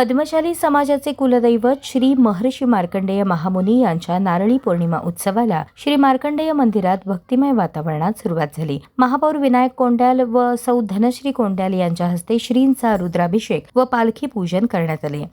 पद्मशाली समाजाचे कुलदैवत श्री महर्षी मार्कंडेय महामुनी यांच्या नारळी पौर्णिमा उत्सवाला श्री मार्कंडेय मंदिरात भक्तिमय वातावरणात सुरुवात झाली। महापौर विनायक कोंड्याल व सौ धनश्री कोंड्याल यांच्या हस्ते श्रींचा रुद्राभिषेक व पालखी पूजन करण्यात आले।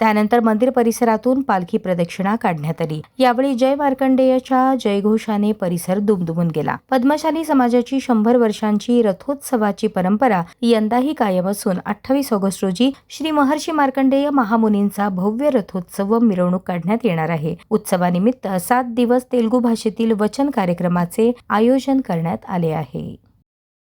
त्यानंतर मंदिर परिसरातून पालखी प्रदक्षिणा काढण्यात आली। यावेळी जय मार्कंडेयच्या जयघोषाने परिसर दुमदुमून गेला। पद्मशाली समाजाची 100 वर्षांची रथोत्सवाची परंपरा यंदाही कायम असून 28 ऑगस्ट रोजी श्री महर्षी मार्कंडेय महामुनींचा भव्य रथोत्सव व मिरवणूक काढण्यात येणार आहे। उत्सवानिमित्त 7 दिवस तेलुगू भाषेतील वचन कार्यक्रमाचे आयोजन करण्यात आले आहे।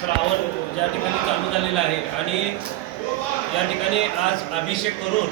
श्रावण ज्या ठिकाणी चालू झालेला आहे आणि या ठिकाणी आज अभिषेक करून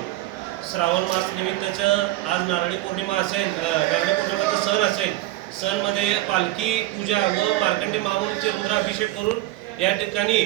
श्रावण मास निमित्ताचं आज नारळी पौर्णिमा असेल, नारळी पौर्णिमेचा सण असेल, सणमध्ये पालखी पूजा व मार्कंडेय महामुनीचे रुद्राभिषेक करून या ठिकाणी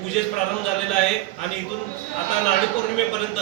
पूजेस प्रारंभ झालेला आहे आणि इथून आता नारळी पौर्णिमेपर्यंत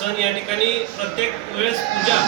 सण या ठिकाणी प्रत्येक वेळेस पूजा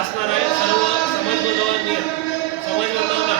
असणार आहे। सर्व समाजबांधवांना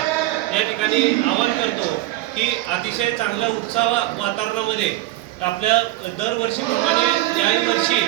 या ठिकाणी आवाहन करतो की अतिशय चांगल्या उत्साह वातावरणामध्ये आपल्या दरवर्षीप्रमाणे याही वर्षी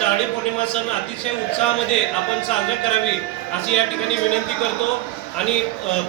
नारळी पौर्णिमा सण अतिशय उत्साहामध्ये आपण साजरा करावी अशी या ठिकाणी विनंती करतो। आणि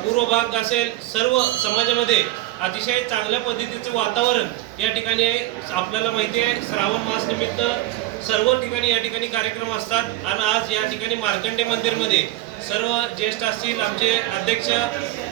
पूर्व भाग असेल सर्व समाजामध्ये अतिशय चांगल्या पद्धतीचं वातावरण या ठिकाणी आहे। आपल्याला माहिती आहे श्रावण मास निमित्त सर्व ठिकाणी या ठिकाणी कार्यक्रम असतात आणि आज या ठिकाणी मार्कंडेय मंदिरमध्ये सर्व ज्येष्ठ असतील, आमचे अध्यक्ष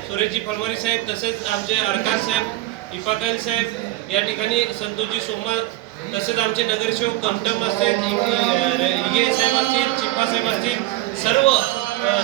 सुरेशजी फलमारी साहेब, तसेच आमचे अरकार साहेब, इफाकाईल साहेब, या ठिकाणी संतोषजी सोमा, तसेच आमचे नगरसेवक कमटम असतील, इगे साहेब असतील, चिप्पा साहेब असतील, सर्व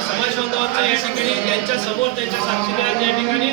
समाज बांधवांचा या ठिकाणी त्यांच्या समोर त्यांच्या साक्षीने या ठिकाणी